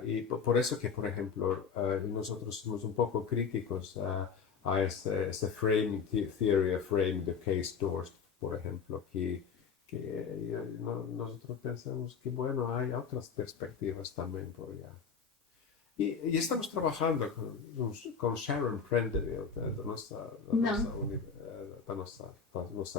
Y por eso que, por ejemplo, nosotros somos un poco críticos a ese framing theory, frame the case doors, por ejemplo, que nosotros pensamos que, bueno, hay otras perspectivas también por allá. Y estamos trabajando con Sharon Prendeville de nuestra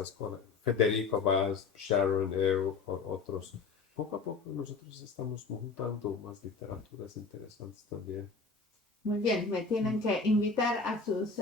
escuela. Federico Vaz, Sharon, otros. Poco a poco nosotros estamos juntando más literaturas interesantes también. Muy bien, me tienen que invitar a sus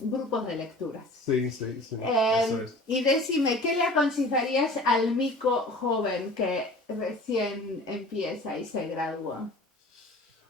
grupos de lecturas. Sí. Eso es. Y decime, ¿qué le aconsejarías al mico joven que recién empieza y se gradúa?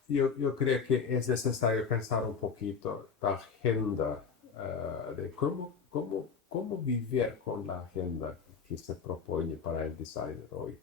Yo creo que es necesario pensar un poquito la agenda de cómo vivir con la agenda que se propone para el designer hoy.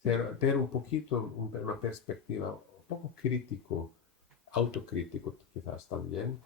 Tener un poquito una perspectiva un poco autocrítico quizás también,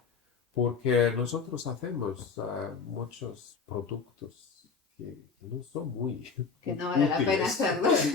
porque nosotros hacemos muchos productos que no son muy que no vale la pena hacerlos.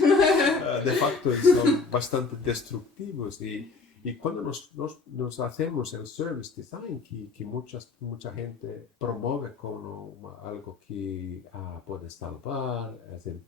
De facto son bastante destructivos y cuando nos hacemos el service design que mucha gente promueve como algo que puede salvar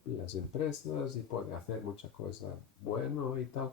las empresas y puede hacer mucha cosa buena y tal,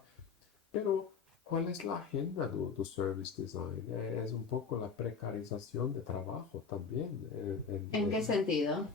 pero ¿cuál es la agenda del service design? Es un poco la precarización de trabajo también. ¿En qué sentido?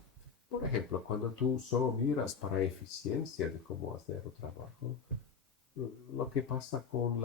Por ejemplo, cuando tú solo miras para eficiencia de cómo hacer el trabajo, lo que pasa con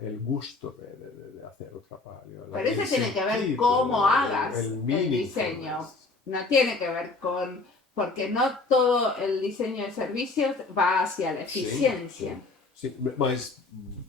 el gusto de hacer el trabajo. Pero eso tiene que ver cómo hagas el diseño. No tiene que ver con... Porque no todo el diseño de servicios va hacia la eficiencia. Sí, más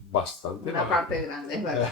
bastante. Una parte grande, es verdad.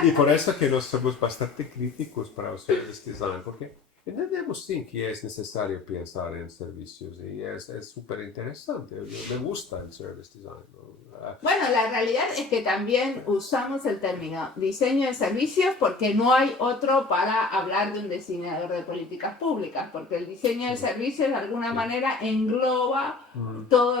Y por eso que nos somos bastante críticos para el service design, porque entendemos sí que es necesario pensar en servicios y es súper interesante. Me gusta el service design, ¿no? Bueno, la realidad es que también usamos el término diseño de servicios porque no hay otro para hablar de un diseñador de políticas públicas, porque el diseño de servicios de alguna manera engloba todo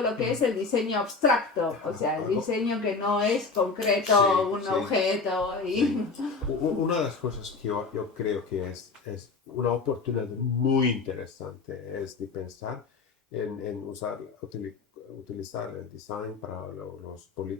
lo que es el diseño abstracto, o sea, el diseño que no es concreto, un objeto. Una de las cosas que yo creo que es una oportunidad muy interesante es de pensar en utilizar el design para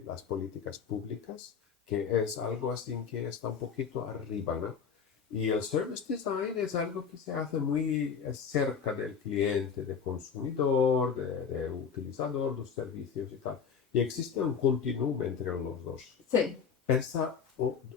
las políticas públicas, que es algo así que está un poquito arriba, ¿no? Y el service design es algo que se hace muy cerca del cliente, del consumidor, del utilizador, los servicios y tal. Y existe un continuum entre los dos. Sí. Pensa,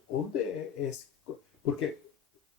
¿dónde es? Porque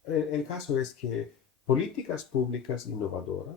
el caso es que políticas públicas innovadoras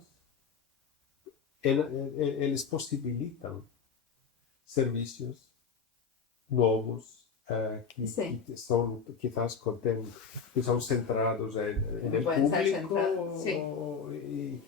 les posibilitan servicios nuevos Sí. que son quizás que son centrados en el Pueden ser público centrados, sí.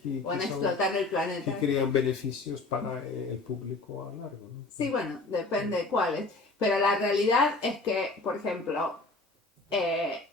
y Van a que son- explotar el planeta. que crean beneficios para el público a largo, ¿no? Sí, bueno, depende de cuáles. Pero la realidad es que, por ejemplo,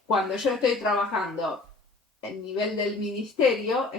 cuando yo estoy trabajando en nivel del ministerio,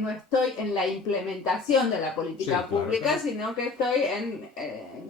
no estoy en la implementación de la política Sí, claro, pública, claro. sino que estoy en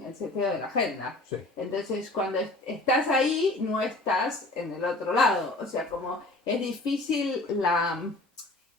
el seteo de la agenda. Sí. Entonces, cuando estás ahí, no estás en el otro lado. O sea, como es difícil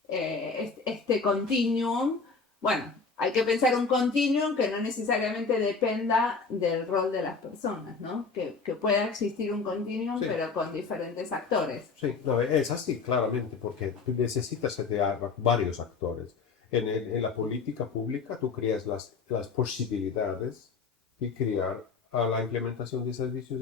este continuum. Bueno, hay que pensar un continuum que no necesariamente dependa del rol de las personas, ¿no? Que pueda existir un continuum, Sí. pero con diferentes actores. Sí, no, es así, claramente, porque tú necesitas de varios actores. En la política pública tú creas las posibilidades de crear a la implementación de servicios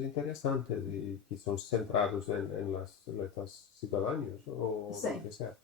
interesantes y que son centrados en los ciudadanos o Sí. lo que sea.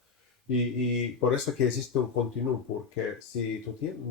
Y por eso que existe un continuum, porque si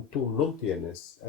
tú no tienes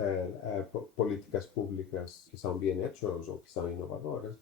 políticas públicas que son bien hechos o que son innovadores,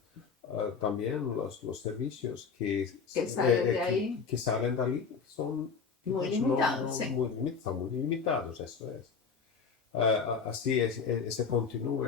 también los servicios que salen de ahí. que salen de ahí son Muy quizás limitados, sí. son muy limitados, eso es. Así ese continuum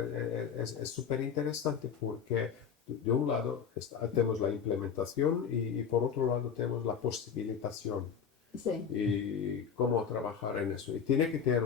es súper interesante porque de un lado tenemos la implementación y por otro lado tenemos la posibilitación. Sí. Y cómo trabajar en eso. Y tiene que tener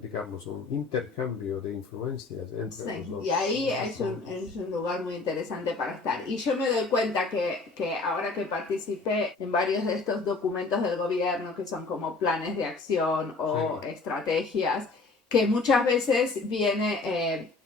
digamos, un intercambio de influencias entre Sí, los dos. y ahí los dos. es un lugar muy interesante para estar. Y yo me doy cuenta que ahora que participé en varios de estos documentos del gobierno, que son como planes de acción o Sí. estrategias, que muchas veces viene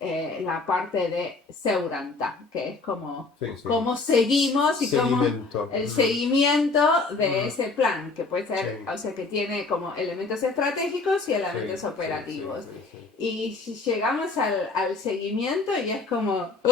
la parte de Seuranta, que es como Sí, sí. cómo seguimos y cómo Seguimiento. el seguimiento de Ujú. ese plan, que puede ser, Sí. o sea, que tiene como elementos estratégicos y elementos Sí, sí, operativos. sí, sí, sí. Y si llegamos al seguimiento y es como, "Oh,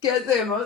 ¿qué hacemos?"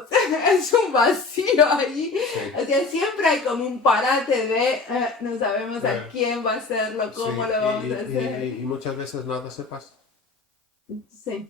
Es un vacío ahí. Sí. O sea, siempre hay como un parate de no sabemos a quién va a hacerlo, cómo Sí, lo vamos a hacer. y muchas veces nada se pasa. Sí.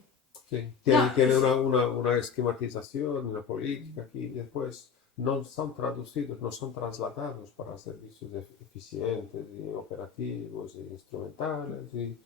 Sí. No, Tiene una esquematización, una política que después no son traducidos, no son trasladados para servicios eficientes y operativos y instrumentales y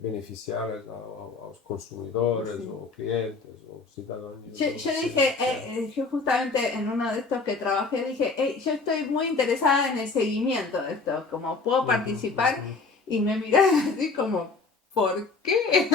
beneficiables a los consumidores Sí. o clientes o ciudadanos. Yo dije, yo justamente en uno de estos que trabajé dije, "Hey, yo estoy muy interesada en el seguimiento de esto, como puedo participar", y me miraron así como, ¿por qué?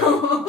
Como,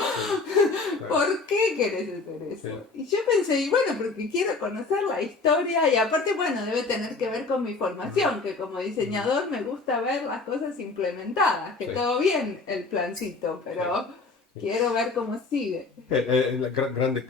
¿por qué querés hacer eso? Sí. Y yo pensé, y bueno, porque quiero conocer la historia y aparte, bueno, debe tener que ver con mi formación, que como diseñador me gusta ver las cosas implementadas, que Sí. todo bien el plancito, pero Sí. quiero ver cómo sigue. El grande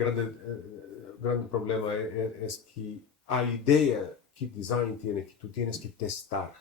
problema es que a idea que design tiene, que tú tienes que testar.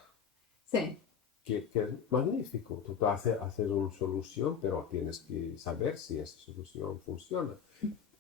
Sí. Que es magnífico. Tú haces una solución, pero tienes que saber si esa solución funciona.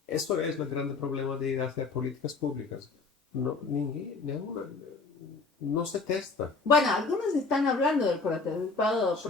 Eso es el gran problema de hacer políticas públicas. No se testa. Bueno, algunos están hablando del prototipo Sí,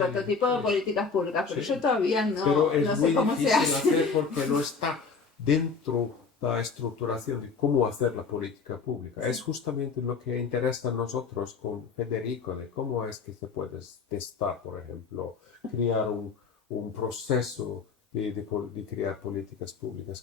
de políticas públicas, pero Sí. yo todavía Pero es no sé muy cómo se difícil hace. hacer porque no está dentro de la estructuración de cómo hacer la política pública. Es justamente lo que interesa a nosotros con Federico, de cómo es que se puede testar, por ejemplo, crear un proceso de crear políticas públicas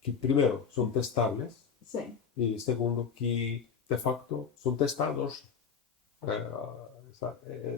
que primero son testables Sí. y segundo que de facto son testados.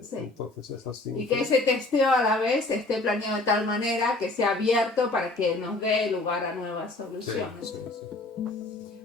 Sí. Entonces es así. Y que ese testeo a la vez esté planeado de tal manera que sea abierto para que nos dé lugar a nuevas soluciones. Sí.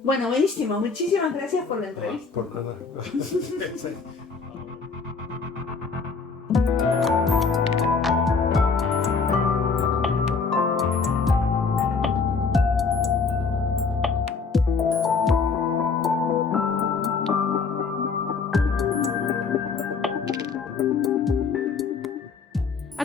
Bueno, buenísimo. Muchísimas gracias por la entrevista. Por nada. Sí.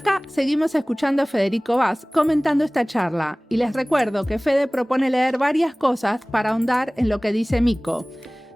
Acá seguimos escuchando a Federico Vaz comentando esta charla y les recuerdo que Fede propone leer varias cosas para ahondar en lo que dice Miko.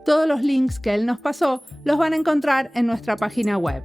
Todos los links que él nos pasó los van a encontrar en nuestra página web.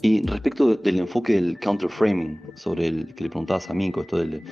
Y respecto del enfoque del counterframing, sobre el que le preguntabas a Miko, esto del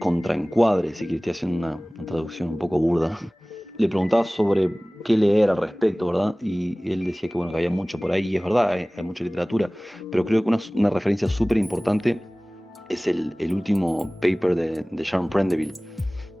contraencuadre, si que estoy haciendo una traducción un poco burda, le preguntaba sobre qué leer al respecto, ¿verdad? Y él decía que, bueno, que había mucho por ahí, y es verdad, hay mucha literatura, pero creo que una referencia súper importante es el último paper de Sharon Prendeville.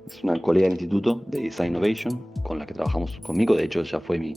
Es una colega del Instituto de Design Innovation con la que trabajamos con Miko. De hecho, ella fue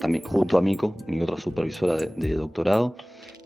también junto a Miko, mi otra supervisora de doctorado.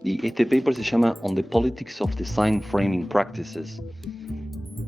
Y este paper se llama On the Politics of Design Framing Practices.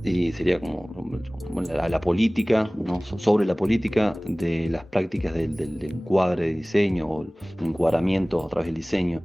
Y sería como la política, ¿no? Sobre la política de las prácticas del encuadre de diseño o el encuadramiento a través del diseño.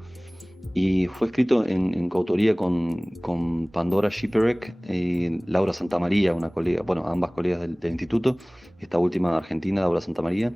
Y fue escrito en coautoría con Pandora Šiperek y Laura Santamaría, una colega, bueno, ambas colegas del instituto, esta última argentina, Laura Santamaría.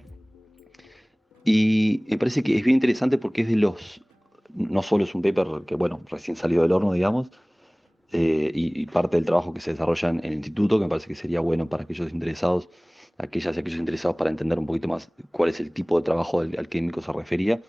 Y me parece que es bien interesante porque es no solo es un paper que, bueno, recién salió del horno, digamos, y parte del trabajo que se desarrolla en el instituto, que me parece que sería bueno para aquellos interesados, aquellas y aquellos interesados para entender un poquito más cuál es el tipo de trabajo al que Miko se refería,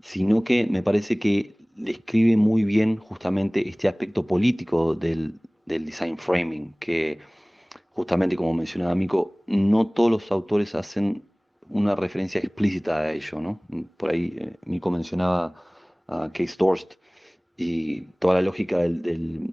sino que me parece que describe muy bien justamente este aspecto político del design framing, que justamente como mencionaba Miko, no todos los autores hacen una referencia explícita a ello, ¿no? Por ahí Miko mencionaba a Case Dorst y toda la lógica del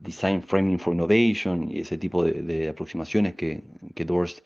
design framing for innovation y ese tipo de aproximaciones que Dorst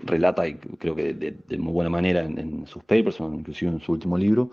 relata, y creo que de muy buena manera en sus papers, o inclusive en su último libro,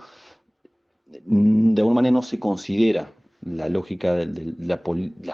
de alguna manera no se considera la lógica las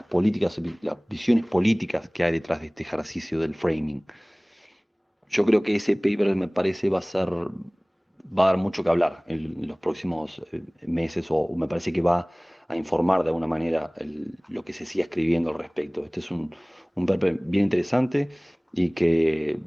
políticas, las visiones políticas que hay detrás de este ejercicio del framing. Yo creo que ese paper me parece va a dar mucho que hablar en los próximos meses, o me parece que va a informar de alguna manera lo que se siga escribiendo al respecto. Este es un paper bien interesante y que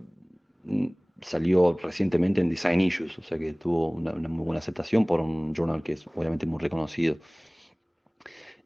salió recientemente en Design Issues, o sea que tuvo una muy buena aceptación por un journal que es obviamente muy reconocido.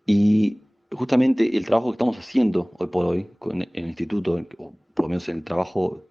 Y justamente el trabajo que estamos haciendo hoy por hoy en el instituto, o por lo menos en el trabajo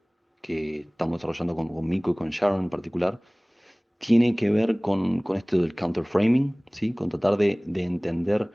que estamos desarrollando con Miko y con Sharon en particular, tiene que ver con esto del counterframing, ¿sí? Con tratar de entender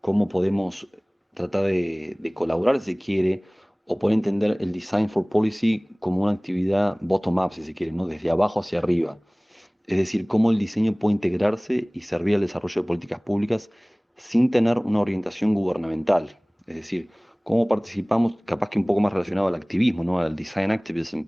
cómo podemos tratar de colaborar, si se quiere, o poder entender el Design for Policy como una actividad bottom-up, si se quiere, ¿no? Desde abajo hacia arriba. Es decir, cómo el diseño puede integrarse y servir al desarrollo de políticas públicas sin tener una orientación gubernamental. Es decir, cómo participamos, capaz que un poco más relacionado al activismo, ¿no? Al design activism,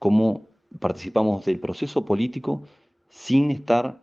cómo participamos del proceso político sin estar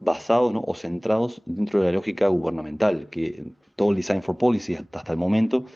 basados, ¿no? O centrados dentro de la lógica gubernamental, que todo el Design for Policy hasta el momento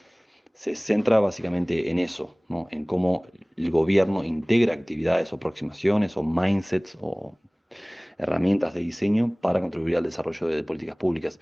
se centra básicamente en eso, ¿no? En cómo el gobierno integra actividades o aproximaciones o mindsets o herramientas de diseño para contribuir al desarrollo de políticas públicas.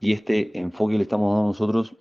Y este enfoque que le estamos dando nosotros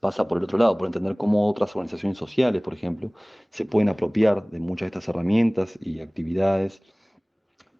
pasa por el otro lado, por entender cómo otras organizaciones sociales, por ejemplo, se pueden apropiar de muchas de estas herramientas y actividades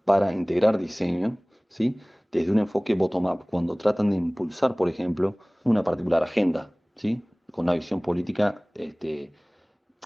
para integrar diseño, ¿sí? Desde un enfoque bottom-up, cuando tratan de impulsar, por ejemplo, una particular agenda, ¿sí? Con una visión política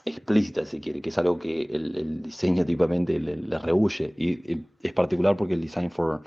explícita, si quiere, que es algo que el diseño típicamente le rehúye. Y es particular porque el Design for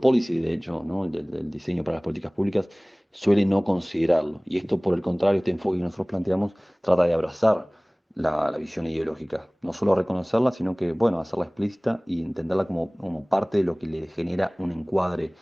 Policy, de hecho, ¿no? El diseño para las políticas públicas, suele no considerarlo. Y esto, por el contrario, este enfoque que nosotros planteamos, trata de abrazar la visión ideológica. No solo reconocerla, sino que, bueno, hacerla explícita y entenderla como parte de lo que le genera un encuadre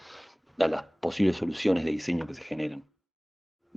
a las posibles soluciones de diseño que se generan.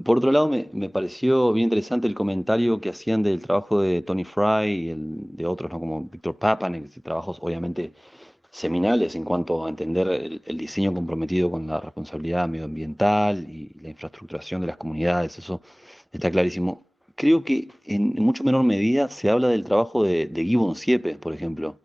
Por otro lado, me pareció bien interesante el comentario que hacían del trabajo de Tony Fry y de otros, ¿no? Como Víctor Papanek, trabajos obviamente seminales en cuanto a entender el diseño comprometido con la responsabilidad medioambiental y la infraestructuración de las comunidades. Eso está clarísimo. Creo que en mucho menor medida se habla del trabajo de Gibbon Siepes, por ejemplo,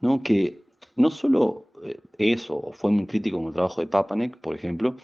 ¿no? Que no solo eso, fue muy crítico con el trabajo de Papanek, por ejemplo,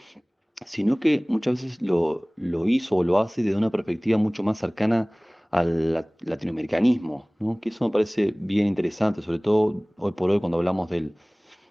sino que muchas veces lo hizo o lo hace desde una perspectiva mucho más cercana al latinoamericanismo, ¿no? Que eso me parece bien interesante, sobre todo hoy por hoy cuando hablamos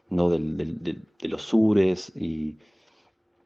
¿no? de los sures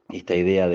esta idea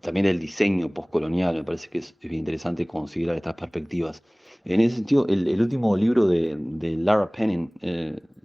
también del diseño postcolonial. Me parece que es bien interesante considerar estas perspectivas. En ese sentido, el último libro de Lara Penning,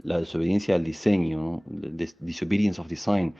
La desobediencia al diseño, ¿no? Disobedience of Design,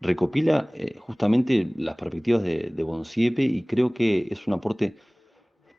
recopila justamente las perspectivas de Bonsiepe, y creo que es un aporte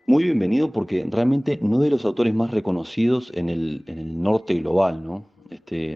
muy bienvenido porque realmente no de los autores más reconocidos en el norte global, ¿no?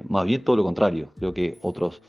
Más bien todo lo contrario. Creo que otros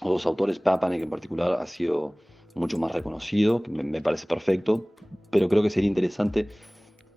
autores, Papanek en particular, ha sido mucho más reconocido, que me parece perfecto, pero creo que sería interesante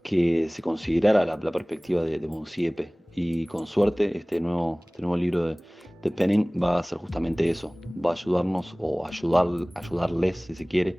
que se considerara la perspectiva de Bonsiepe, y con suerte este nuevo libro de Penning va a hacer justamente eso, va a ayudarnos o ayudarles, si se quiere,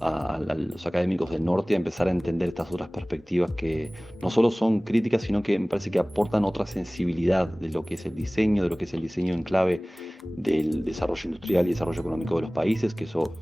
a los académicos del norte a empezar a entender estas otras perspectivas que no solo son críticas, sino que me parece que aportan otra sensibilidad de lo que es el diseño, de lo que es el diseño en clave del desarrollo industrial y desarrollo económico de los países, que eso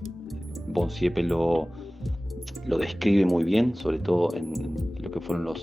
Bonsiepe lo describe muy bien, sobre todo en lo que fueron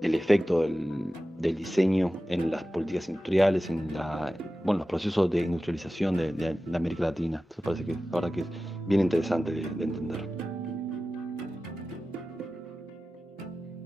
el efecto del diseño en las políticas industriales, en los procesos de industrialización de América Latina. Eso parece que la verdad que es bien interesante de entender.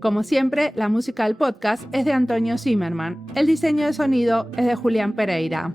Como siempre, la música del podcast es de Antonio Zimmerman. El diseño de sonido es de Julián Pereira.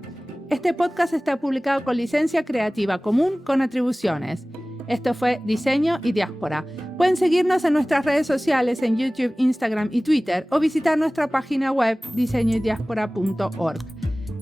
Este podcast está publicado con licencia creativa común con atribuciones. Esto fue Diseño y Diáspora. Pueden seguirnos en nuestras redes sociales en YouTube, Instagram y Twitter, o visitar nuestra página web diseñoydiaspora.org.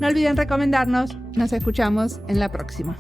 No olviden recomendarnos. Nos escuchamos en la próxima.